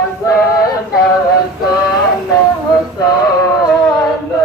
hosanna hosanna hosanna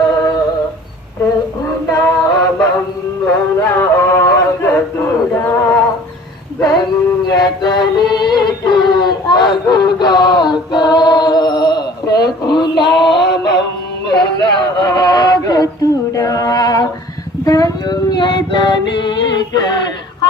ప్రభునామమున ఆగతుడా ధన్యత నీకు అగుగాక ప్రభునామమున ఆగతుడా ధన్యత నీకు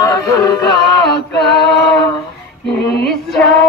అగుగాక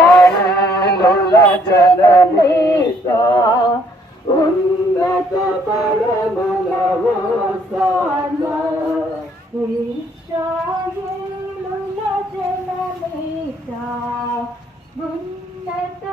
ఇశ్రాయేలుల జననేత ఉన్నత పరముల హోసన్నా ఇశ్రాయేలుల జననేత ఉన్నత